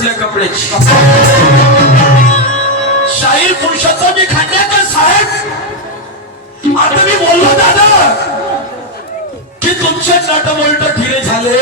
कसल्या कपड्याची शाहीर पुरुषोत्तम खांडेकर साहेब आता मी बोललो दादा की तुमचे नटबोल्ट ढिले झाले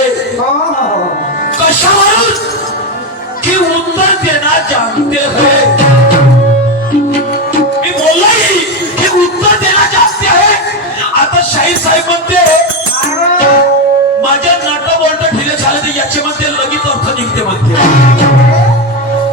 कशावरून की उत्तर देना जानते हैं मी बोललोय की उत्तर देना जानते हैं आता शाहीर साहेब म्हणते माझ्या नटबोल्ट ढिले झाले तर याचे म्हणते लगेच अर्थ निघते म्हणते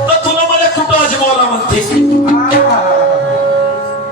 तर तुला मला कुठं अजमावला म्हणते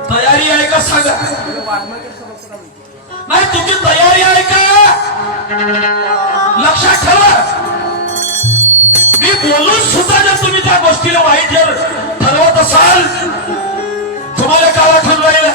तयारी आहे का सांगा नाही तुमची तयारी आहे का लक्षात ठेवा मी बोलून सुद्धा जर तुम्ही त्या गोष्टीला वाईट जर ठरवत असाल तुम्हाला काय वाटून राहिलं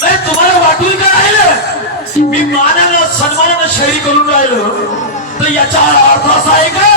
नाही तुम्हाला वाटून का राहिलं मी मानानं सन्मानानं शैली करून राहिलो तर याचा अर्थ असा आहे का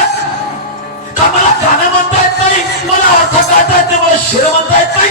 मला गाणं म्हणता येत नाही मला अर्थ काढता येत नाही मला शिर म्हणता येत नाही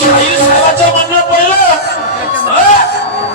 शाहीर साहेबांचं म्हणणं पहिलं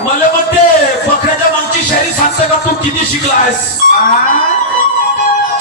मला म्हणते बकऱ्याच्या मागची शायरी सांगता का तू किती शिकला आहेस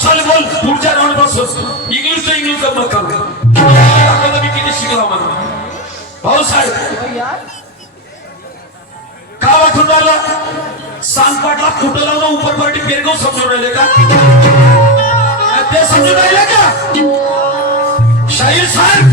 चल बोल पुढच्या राऊंड पासून इंग्लिश गमत करू मी किती शिकला म्हणून भाऊ साहेब का वाटून राहिला सांगपाटला कुठं लावून उपर पार्टी पेरगाव समजून राहिले का ते समजून राहिले का शाहीर साहेब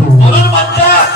म्हणून म्हणतात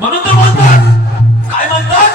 म्हणून तर म्हणतात काय म्हणतात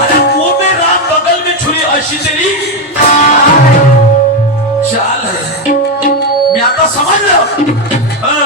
अरे मुंह में राम बगल में छुरी अशी तरी चाल है मी आता समजलं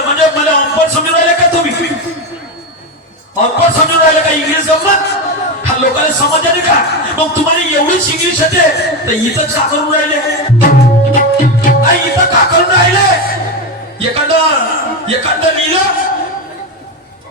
म्हणजे मला ऑफर समजून राहिले का तुम्ही ऑफर समजून राहिले का इंग्लिश गमत हा लोकांना समज आली का मग तुम्हाला एवढीच इंग्लिश येते तर इथं का करून राहिले नाही इथं का करून राहिले एखादं लिहिलं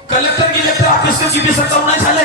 कलेक्टर गिलेक्टर ऑफिस किती करून नाही झाले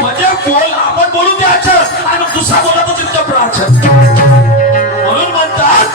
म्हणजे बोल आपण बोलू द्यायचं आणि मग दुसरा बोला तो तिथं पडायचं म्हणून म्हणतात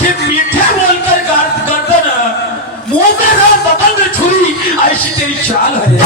की मीठे बोलकर गर्दन मुंह में राम बगल में छुरी ऐसी तेरी चाल है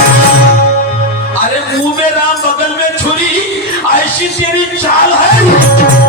अरे मुंह में राम बगल में छुरी ऐसी तेरी चाल है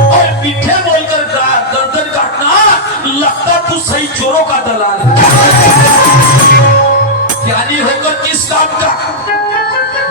और मीठे बोलकर गर्दन काटना लगता तू सही चोरों का दलाल है ज्ञानी होकर किस काम का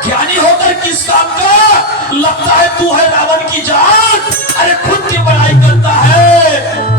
ज्ञानी होकर किस काम का लगता है तू है रावण की जान अरे खुद की बड़ाई करता है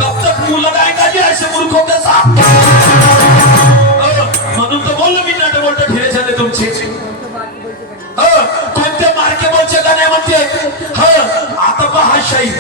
कब तक मुंह लगाएगा जी ऐसे मूर्खों के साथ म्हणून तर बोललो मी नटबोल्ट ढिले झाले तुमचे कोणते मार्के बोलचे का नाही म्हणते आता पहा शाहीर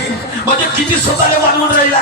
म्हणजे किती स्वतःला मानवून राहिला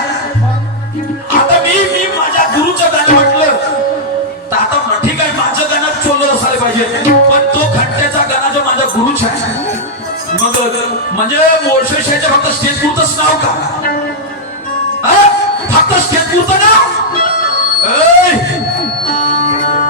आता मी माझ्या गुरुचं गाणं म्हटलं तर आता ठीक आहे माझं गाणं चोरलं असायला पाहिजे पण तो घंट्याचा गाणं जो माझा गुरुच आहे मग म्हणजे मोळशेच्या फक्त स्टेज पुरतच नाव का फक्त स्टेज पुरतं नाव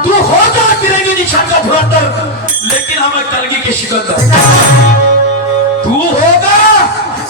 तू होगा तिरंगे निशान का धुरंधर लेकिन हमें कलगी के सिकंदर तू होगा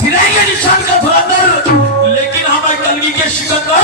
तिरंगे निशान का धुरंधर लेकिन हमें कलगी के सिकंदर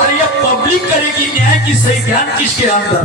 और ये पब्लिक करेगी न्याय की सही ध्यान किसके अंदर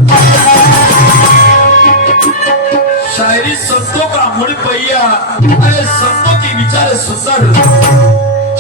शायरी संतों का मुड़ पहिया अरे संतों के विचार सुंदर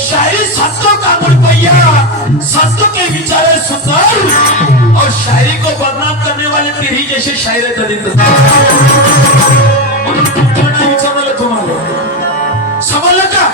शायरी संतों का मुड़ पहिया संतों के विचार सुंदर और शायरी को बदनाम करने वाले तेरी जैसे शायर दरिद्र विचारलं तुम्हाला समजलं का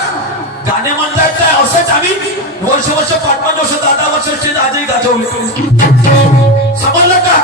गाणे म्हणता येत नाही असंच आम्ही वर्ष 5-5 वर्ष 10 वर्ष आजही गाजवले समजलं का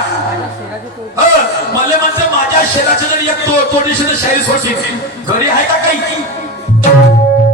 मला म्हणते माझ्या शेराचं जरी एक तोडीशी शायरी होती घरी आहे का काही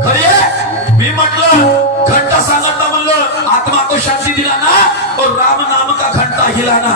घरी आहे मी म्हटलं घंटा सांगता म्हणलं आत्मा को शांति दिलाना और राम नाम का घंटा हिलाना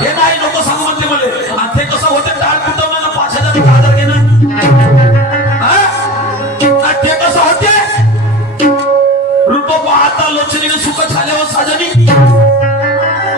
हे नाही नको सांगू म्हणते मला आणि ते कसं होतं टाळ कुटवलं 5,000 घेणं ते कसं होते रूप पाहता लोचनीने सुख झाल्यावर साजनी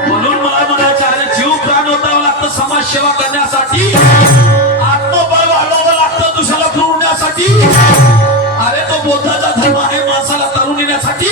म्हणून मला म्हणायचं आहे जीव प्राण ओतावं लागतं समाज सेवा करण्यासाठी आत्मबळ वाढवावं लागतं दुसऱ्याला पुरवण्यासाठी अरे तो बोधाचा धर्म आहे माणसाला तरुण येण्यासाठी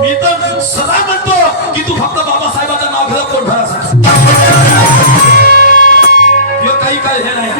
मी तर सदा म्हणतो की तू फक्त बाबासाहेबांचं नाव घेतो पोटभरासाठी काही काय हे नाही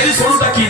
शायरी सोडून टाकी.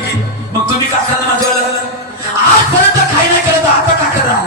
मग तुम्ही का करा माझ्यावाला? आजपर्यंत काही नाही केलं तर आता का करा?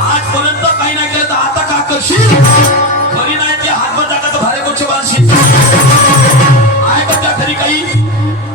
आजपर्यंत काही नाही केलं तर आता का करशील? खरी नाही की हातभर टाका तर भारे कोणचे बांधशील? आहे का त्या घरी काही?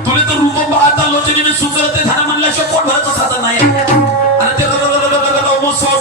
तुला तर रूप पाहता लोचनीने सुचरते झालं म्हणल्याशिवाय पोट भरायचं साधन नाही. आणि ते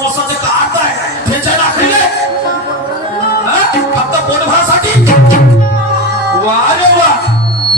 मोसाचे काढत आहे त्याच्या नाकरीले फक्त पोट भरासाठी. वा रे वा,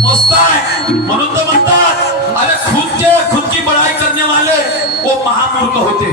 मस्त आहे. म्हणून तर म्हणतात अरे खुद की बड़ाई करने वाले वो महामूर्ख होते.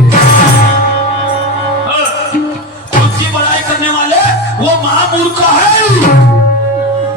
खुद की बड़ाई करने वाले वो महामूर्ख है.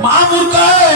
महामूर्ख है,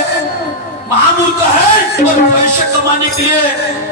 महामूर्ख है. और पैसे कमाने के लिए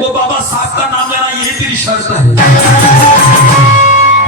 वो बाबा साहब का नाम लेना यही तेरी शर्त है.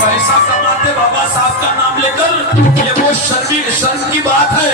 पैसा कमाते बाबा साहब का नाम लेकर ये वो शर्म की बात है.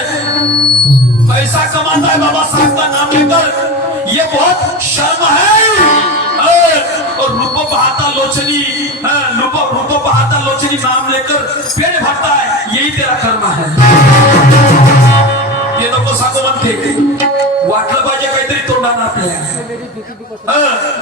पैसा कमाता है बाबा साहब का नाम लेकर ये बहुत शर्म है. और रूप बहाता लोचनी रूप बहाता लोचनी नाम लेकर पेट भरता है यही तेरा कर्म है. ये नको सांगू म्हणते वाटलं पाहिजे काहीतरी तोंडानं आपल्या.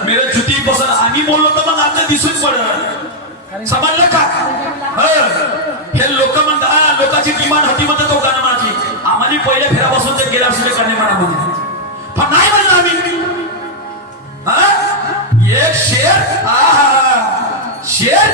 मेरे जुती पसंत आम्ही बोललो तर मग आमचं दिसून पडलं. समजलं का? हे लोक म्हणतात लोकांची डिमांड होती म्हणतात तो गाणं माझी. आम्हाला पहिल्या फेरापासून ते गेल्या वर्षी करणे म्हणा म्हणून पण नाही म्हणलं आम्ही. एक शेर शेर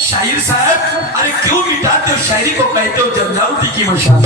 शाहीर साहब अरे क्यों मिटाते हो शायरी को कहते हो जनजागृति की मशाल.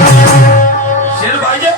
शेर पाहिजे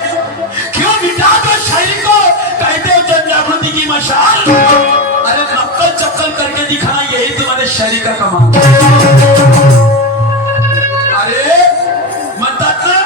क्यों मिटाते हो शायरी को कहते हो जनजागृति की मशाल. अरे नक्कल चक्कल करके दिखाना यही तुम्हारे शायरी का कमाल. अरे म्हणतात ना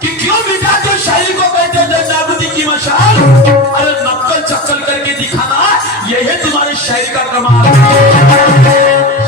कि क्यों मिटाते हो शायरी को कहते हो जनजागृति की मशाल. अरे नक्कल चक्कल करके दिखाना यही तुम्हारे शायरी का कमाल.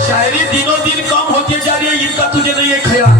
शायरी दिनों दिन कम होती जा रही है इनका तुझे नहीं है ख्याल.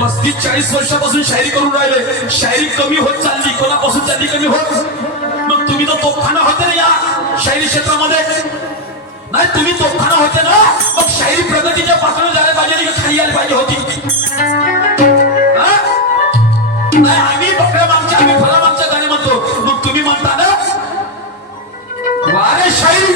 35-40 वर्षापासून शायरी करून राहिले. शायरी कमी होत चालली. कोणापासून चालली कमी होत? मग तुम्ही तर तोफखाना होते ना या शायरी क्षेत्रामध्ये. नाही तुम्ही तोफखाना होते ना मग शायरी प्रगतीच्या पातळीवर जायला पाहिजे की खाली यायला पाहिजे होती. आम्ही बकऱ्या मागच्या आम्ही फळा मागच्या गाणे म्हणतो. मग तुम्ही म्हणता ना वारे शायरी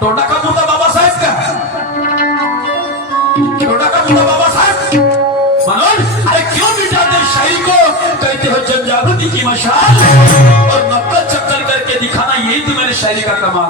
तोंडा का मुद्दा बाबासाहेब का? तोंडा का मुद्दा बाबासाहेब म्हणून अरे क्यों मिटाते शायरी को कहते हो जनजागृति की मशाल. और नक्कल चक्कर करके दिखाना यही तुम्हारी शायरी का कमाल.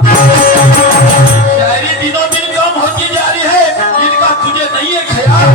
शायरी दिनों दिन कम होती जा रही है इनका तुझे नहीं है ख्याल.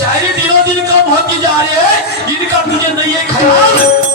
शायरी दिनों दिन कम होती जा रही है इनका तुझे नहीं है ख्याल.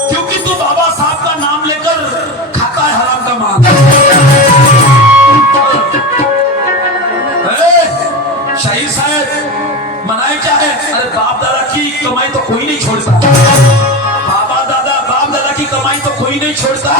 क्योंकि तू बाबा साहब का नाम लेकर खाता है हराम का माल. शाहीर साहब मनाया है अरे बाप दादा की कमाई तो कोई नहीं छोड़ता. बाप दादा की कमाई तो कोई नहीं छोड़ता.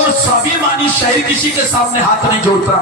और स्वाभिमानी शायर किसी के सामने हाथ नहीं जोड़ता.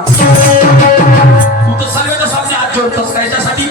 तू तो सर्वांच्या सामने हात जोडतोस कायच्यासाठी?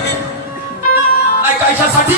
नाही कायच्यासाठी?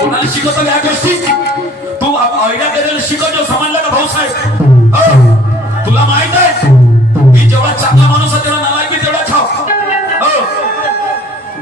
कोणाला शिकवतो या गोष्टी? तू आयडिया करायला शिकवतो समजलं का भाऊसाहेब? तुला माहित आहे की जेवढा चांगला माणूस आहे तेवढा नालायक बी तेवढा ठाव.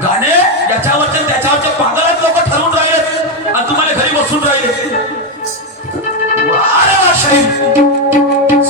गाणे याच्यावरचे त्याच्यावरचे पागलात लोक ठरवून राहिले आणि तुम्हाला घरी बसून राहिले.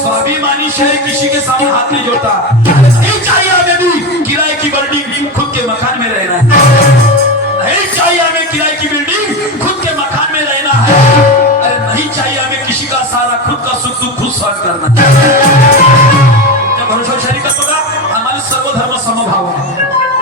स्वाभिमानी शायर किसी के सामने हाथ नहीं जोड़ता. नहीं चाहिए हमें भी किराए की बिल्डिंग खुद के मकान में रहना है. नहीं चाहिए हमें किराए की बिल्डिंग खुद के मकान में रहना है. अरे नहीं चाहिए हमें किसी का सारा खुद का सुख दुख खुद सहन करना. भरोसा शायरी करतो का? आम्हाला सर्व धर्म समभाव आहे.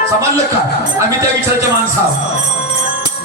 समजलं का? आम्ही त्या विचारचे माणसं आहोत.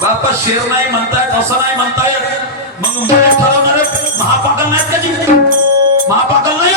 बाप्पा शेर नाही म्हणतायत असं नाही म्हणतायत. मग मला ठरवणारे महापागल नाहीत का? जी महापागल नाही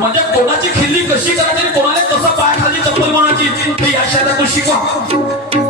म्हणजे कोणाची खिल्ली कशी करायची कोणाला कसं पाय खाली चप्पल बनायची ते या शहरातून शिकवा.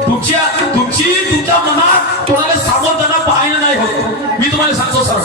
तुमच्या मनात कोणाला सामोर जाणं पाहायला नाही होत. मी तुम्हाला सांगतो सर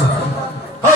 हो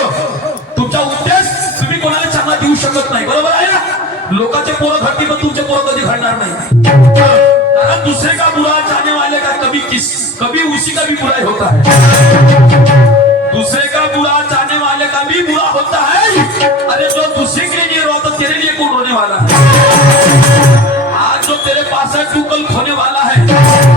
तुमचा उद्देश तुम्ही कोणाला चांगला देऊ शकत नाही. बरोबर आहे ना? लोकांचे पोरं घडतील पण तुमचे पोरं कधी घडणार नाही. कारण दूसरे का बुरा चाहने वाले का कभी उसी का भी बुराई होता है. दूसरे का बुरा चाहने वाले का भी बुरा होता है. अरे जो दूसरे के लिए रो तो तेरे लिए कौन रोने वाला है? आज जो तेरे पास है तू कल खोने वाला है.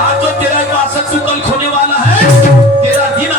आज जो तेरे पास है तू कल खोने वाला है. तेरा दिन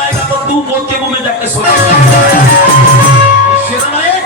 शिरण आहे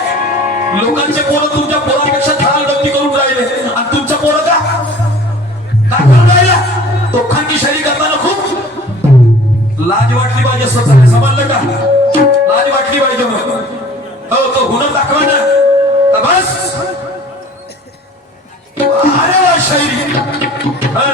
लोकांचे पोरं तुमच्या पोरापेक्षा दहा गलती करून राहिले आणि तुमच्या पोरं का करून राहिला तो खानकी शैली करताना खूप लाज वाटली पाहिजे स्वतःला समजलं का लाज वाटली पाहिजे हो तो हुनर दाखवा ना बस अरे वा शैली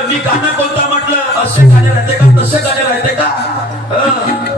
मी गाणं कोणता म्हटलं असे गाणे राहते का तसे गाणे राहते का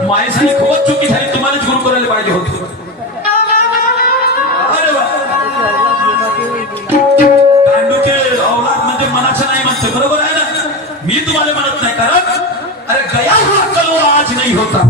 माणसाने खूपच चुकी झाली तुम्हालाच गुरु करायला पाहिजे होते अरे वा गांडूचे औलाद म्हणजे मनाचं नाही म्हणते बरोबर आहे ना मी तुम्हाला म्हणत नाही कारण अरे गया हुआ कल वो आज नहीं होता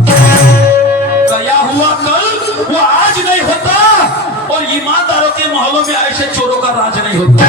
गया हुआ कल वो आज नहीं होता और ईमानदारों के महलों में ऐसे चोरों का राज नहीं होता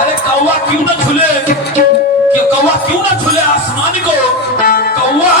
अरे कौवा क्यों न झूले कौवा क्यों न झूले आसमान को कौवा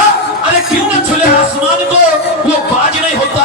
अरे क्यों न झूले आसमान को वो बाज नहीं होता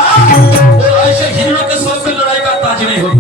और ऐसे हिरणों के सर पे लड़ाई का ताज नहीं होता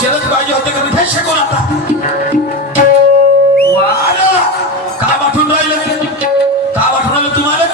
शरद पाहिजे होते का विधेय शिकून आता का वाटून राहिलं का वाटून राहिलं तुम्हाला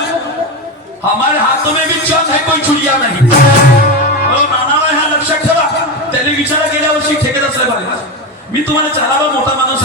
हमारे हाथों में भी चांद है कोई चुड़िया नहीं नाना ह्या लक्षात ठेवा त्याने विचार गेल्या वर्षी ठेकेदार साहेब मी तुम्हाला चालावा मोठा माणूस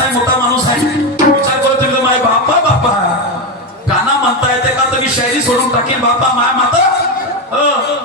आहे विचार करत होतो माय बापा गाणं म्हणता येते का तर मी शायरी सोडून टाकेन बापा माय माता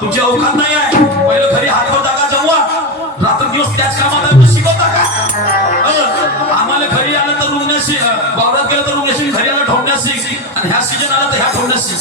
तुमची अवकात नाही आहे पहिलं घरी हातवर जागा जमवा रात्र दिवस त्याच कामात शिकवता का आम्हाला घरी आलं तर रुग्णाशी वावरात गेलं तर रुग्णाशी घरी आलं ठोडण्याशी आणि ह्या सीजन आला तर ह्या ठोडण्याशी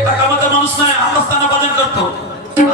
एका कामाचा माणूस नाही आताच भजन करतो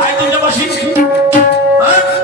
आहे तुमच्यापाशी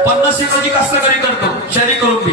50 एकराची कास्तकारी करतो शहरी करून मी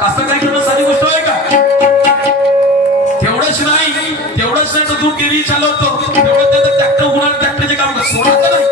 कास्तकारी करणं साधी गोष्ट आहे का तेवढंच नाही तर तू केली चालवतो तेवढं त्याचं ट्रॅक्टर होणार ट्रॅक्टरचे काम सोडायचं नाही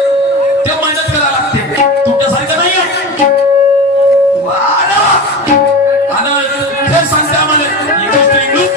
ते मेहनत करायला लागते तुमच्यासारखं नाही आहे हे सांगते आम्हाला इंग्लिश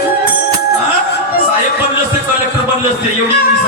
साहेब बनले असते कलेक्टर बनले असते एवढी इंग्लिश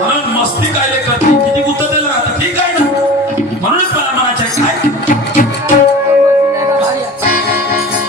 म्हणून मस्ती काय करते किती गुत्त दिलं राहतं ठीक आहे ना म्हणूनच मला म्हणायचं आहे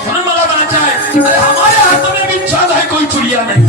म्हणून मला म्हणायचं आहे अरे हमारे हाथों में भी चांद है कोई चुड़िया नहीं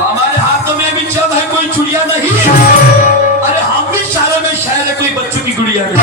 हमारे हाथों में भी चांद है कोई चुड़िया नहीं अरे हम भी शहरों में शहर है कोई बच्चों की गुड़िया नहीं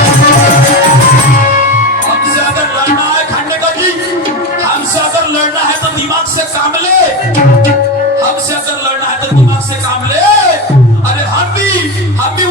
हमसे अगर लड़ना है खाने का जी हमसे अगर लड़ना है तो दिमाग से काम ले हमसे अगर लड़ना है तो दिमाग से काम ले अरे हम भी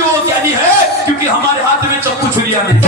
वो ज्ञानी है क्योंकि हमारे हाथ में चक्कू छुरिया नहीं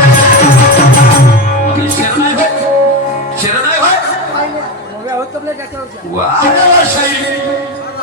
शेरनाय भाई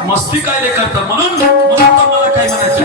मस्ती काय करतात म्हणून मला काय म्हणायचं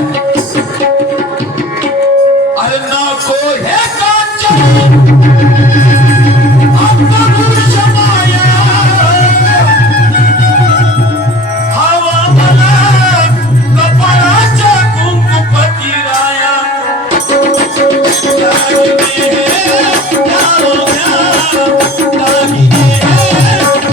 अरे नको हे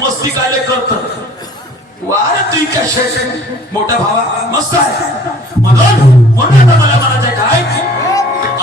मस्ती काय करत वार तू कशा मोठा भावा मस्त आहे म्हणून मला म्हणायचं काय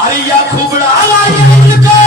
अरे या खुबडाला येईल का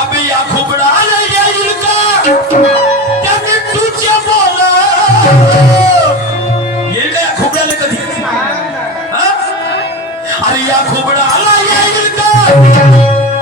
अबे या खुबडाला येईल का त्याने तुझ्या बोला येईल का या खुबडाला कधी अरे या खुबडाला येईल का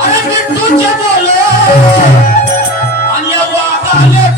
अरे मी तुझ्या बोला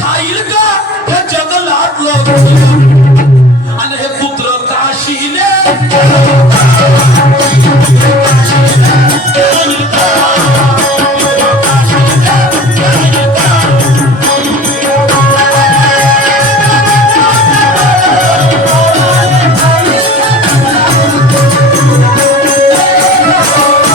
खाईल का त्या जंगलात लोक आणि हे पुत्र काशीने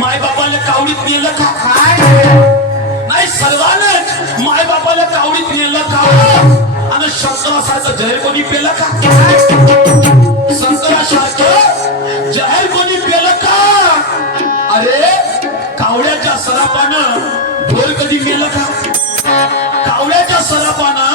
माय बापाला कावडीत नेलं का? नाही, सर्वांनाच माय बापाला कावडीत नेलं का? आणि शंकरासारखं जहर कोणी पेलं का? शंकरासारखं जहर कोणी पेलं का? अरे कावड्याच्या सरापानं ढोल कधी मेलं का? कावड्याच्या सरापानं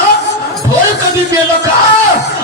ढोल कधी मेलं का?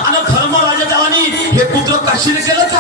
आणि धर्मराजाच्या वाणी हे पुत्र काशीने केलं का?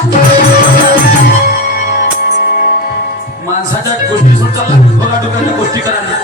माणसाच्या गोष्टी सुटायला बघा, डोक्याच्या गोष्टी करायला.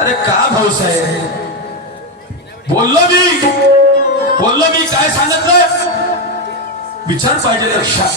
अरे का भाऊसाहेब, बोललो मी काय सांगितलं? विचार पाहिजे लक्षात,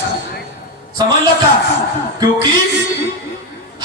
समझ का? क्योंकि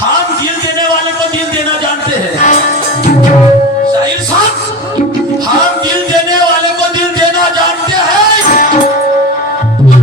हम दिल देने वाले को दिल देना जानते हैं. शाहिर साहब, हम दिल देने वाले को दिल देना जानते हैं,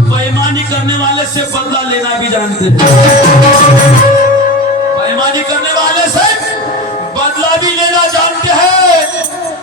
बेईमानी करने वाले से बदला लेना भी जानते हैं. बेईमानी करने वाले से बदला भी लेना जानते हैं.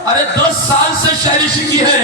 अरे 10 साल से शायरी सीखी है,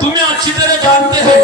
तुम्हें अच्छी तरह जानते हैं.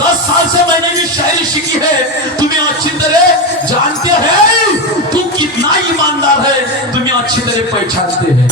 10 साल से मैंने भी शायरी सीखी है, तुम्हें अच्छी तरह जानते हैं. तू कितना ईमानदार है, तुम्हें अच्छी तरह पहचानते हैं.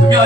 तुम्ही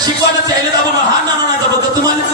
शिकवा ना त्याला दाबून हा ना ना बघ तुम्हाला.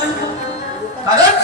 कारण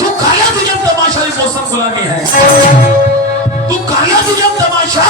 तू काला तुझ्या तमाशारी मौसम गुलामी है. तू काला तुझे तमाशा,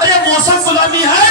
अरे मौसम गुलामी है.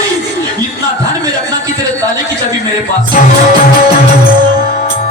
इतना धन में रखना कि तेरे ताले की चाबी मेरे पास.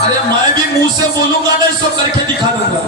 अरे मैं भी मुंह से बोलूंगा नहीं, सो करके दिखा दूंगा.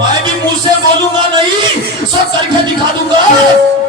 मैं भी मुंह से बोलूंगा नहीं, सो करके दिखा दूंगा.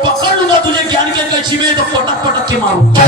पकड़ लूंगा तुझे ज्ञान के कच्ची में तो पटक पटक के मारूंगा.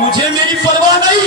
मुझे मेरी परवाह नहीं,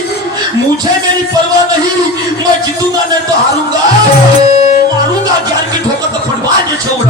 मैं जीतूंगा नहीं तो हारूंगा. मारूंगा ज्ञान की ठोकर तो खंडवा जे छोड़.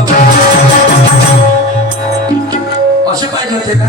असे पाहिजे होते का?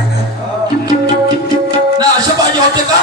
ना असे पाहिजे होते का?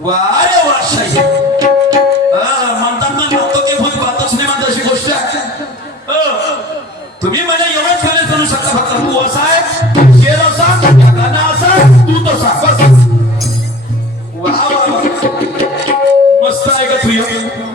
वारे वा शाही म्हणतात ना, नातो की भूत बातच नाही म्हणतात अशी गोष्ट आहे. तुम्ही मला एवढंच खाली करू शकता, फक्त तू असा आहे, शेर असा, गाणं असा, तू तसा, बस. वा मस्त आहे का तुझ?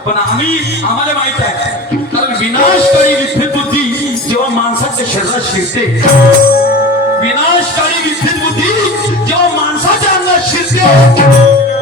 पण आम्हाला माहित आहे, कारण विनाशकारी विपरीत बुद्धी जेव्हा माणसाच्या शरीरात शिरते, विनाशकारी विपरीत बुद्धी जेव्हा माणसाच्या अंगात शिरते,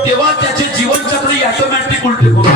तेव्हा त्याचे जीवनचक्र ऑटोमॅटिक उलटे होते.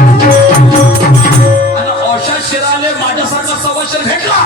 आणि अशा शरीराले माझ्यासारखा सवाशर भेटला,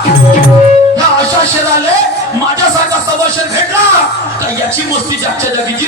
अशा शरीराले माझ्यासारखा सवाशर भेटला तर याची मस्ती जागच्या जागीची.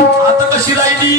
आता कशी राहिली?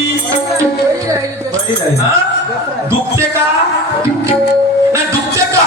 दुखते का? नाही दुखते का?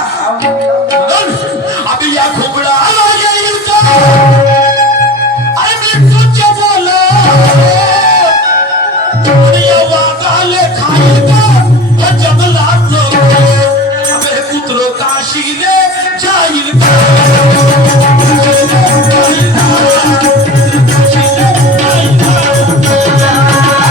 अभी या खोबडा येईल का? अरे मी तुझ्या बोल वागाले खाईल का जंगलात? अबे पुत्र काशीले जाईल का?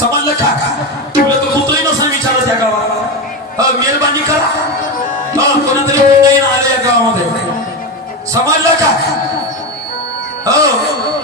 समजलं का? तुला तो कुत्रही नसेल विचारत या गावात. मेहरबानी करा, कोणातरी नाही आले या गावामध्ये. समजलं का?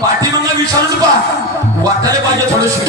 पाठीमागला विचारून पहा, वाटायला पाहिजे थोडीशी.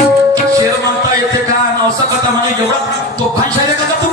शेर म्हणता येते का? असं करता म्हणजे एवढा तोफान शायरी का तू?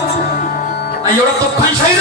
एवढा तोफान शायरी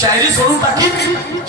शायरी सोडून टाकी.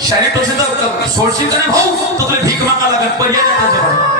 शायरी टोचली तर सोडशील का नाही भाऊ, तर तुला भीक मागा लागेल. पर्याय त्याच्यावर.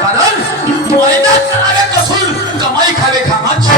कारण मेहनत करावे कसून कमाई खावे कामाची.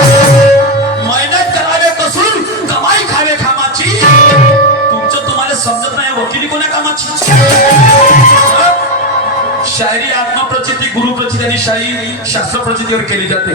मेहनत करावे कसून कमाई खावे कामाची. तुमचं तुम्हाला समजत नाही, वकिली कोण्या कामाची? शायरी आत्मप्रचिती, गुरुप्रचिती आणि शायरी शास्त्र प्रचितीवर केली जाते.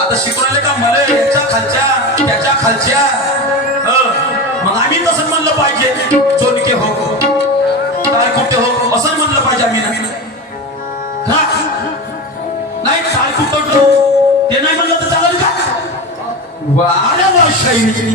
आता शिकवले का मला याच्या खालच्या त्याच्या खालच्या मग आम्ही तसं म्हणलं पाहिजे चोनके हो काय कुठे हो असं म्हणलं पाहिजे आम्ही ना नाही काय कुठं ते नाही म्हणलं तर चालेल का वाऱ्या वा शायरी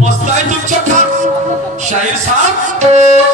मस्त आहे तुमच्या काम शाहीर साहब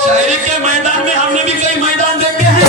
शायरी के मैदान में हमने भी कई मैदान देखे हैं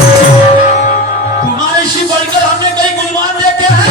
तुम्हारे से बढ़कर हमने कई गुलमान देखे हैं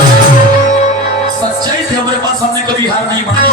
सच्चाई से हमारे पास हमने कभी हार नहीं मानी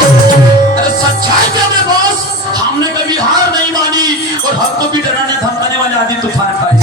अरे सच्चाई से हमारे पास हमने कभी हार नहीं मानी और हमको भी डराने धमकाने वाले आदि तूफान पाए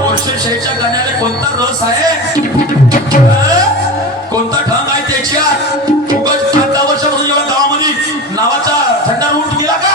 मोर्शे शेखच्या गाण्याला कोणता रस आहे कोणता ढंग आहे त्याच्यात उगाच 10 वर्षापासून जेव्हा गावामध्ये नावाचा झंडा उडून गेला का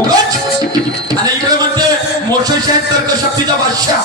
उगाच आणि इकडे म्हणते मोर्शे शेख तर्कशक्तीचा बादशाह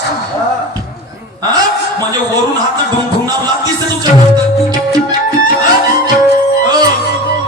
म्हणजे वरून हात ढुंगणावर लागतीच ते तुमच्या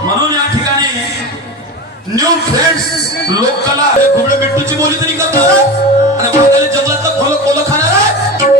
म्हणून या ठिकाणी न्यू फ्रेंड्स लोककला घुबडे बिट्टूची बोली तरी करणार आणि वाघाले जंगलातलं खोल कोल खाणार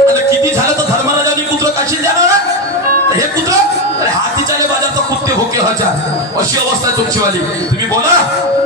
आणि किती झालं तर धर्मराजानी पुत्र काशी देणार हे पुत्र अरे हातीचाले बाजार तर कुत्ते भोके हजार अशी अवस्था आहे तुमची वाली तुम्ही बोला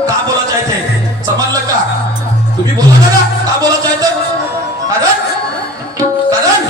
का बोला चाहते समजलं का तुम्ही बोला का बोला चाहते कारण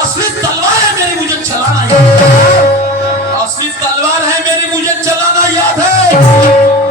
असली तलवार है मेरी मुझे चलाना याद असली तलवार है मेरी मुझे चलाना याद है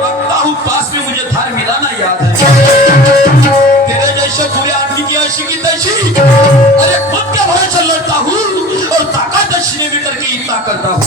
रखता हूँ पास में मुझे धार मिलाना याद है तेरे जैसे पूरे आदमी की आशिकी तैसी अरे खुद के भरोसे लड़ता हूँ और ताकत सीने में करके इतना करता हूँ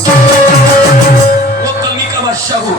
वो कलगी का बादशाह हूँ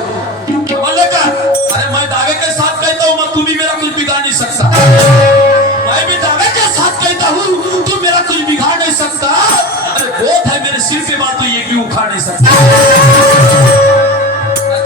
बोले का अरे मैं दावे के साथ कहता हूँ तू भी मेरा कुछ बिगाड़ नहीं सकता मैं भी दावे के साथ कहता हूँ तू मेरा कुछ बिगाड़ नहीं सकता अरे बहुत है मेरे सिर पे बात तो ये भी उखाड़ नहीं सकता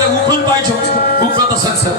उखून पाहिजे उखळत असेल सर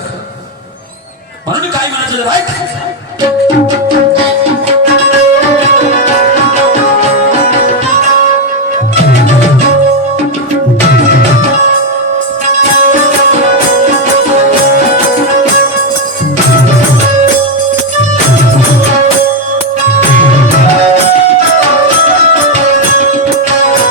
म्हणून काय म्हणायचं राईट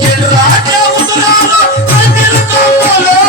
केंद्राच्या उतराला खातील कमलं,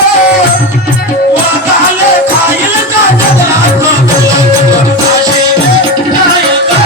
वाघाले खाईल का जगात कमलं. काशीले जाईल का,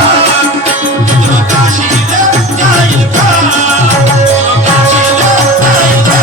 काशीले जाईल का, काशीले जाईल का.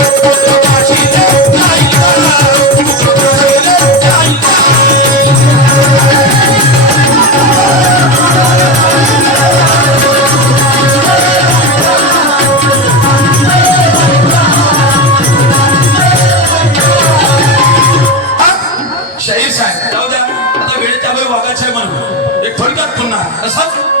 शाहीर साहेब जाऊ द्या, आता वेळ त्यावेळी वागायचं आहे म्हणून एक थोडक्यात पुन्हा असं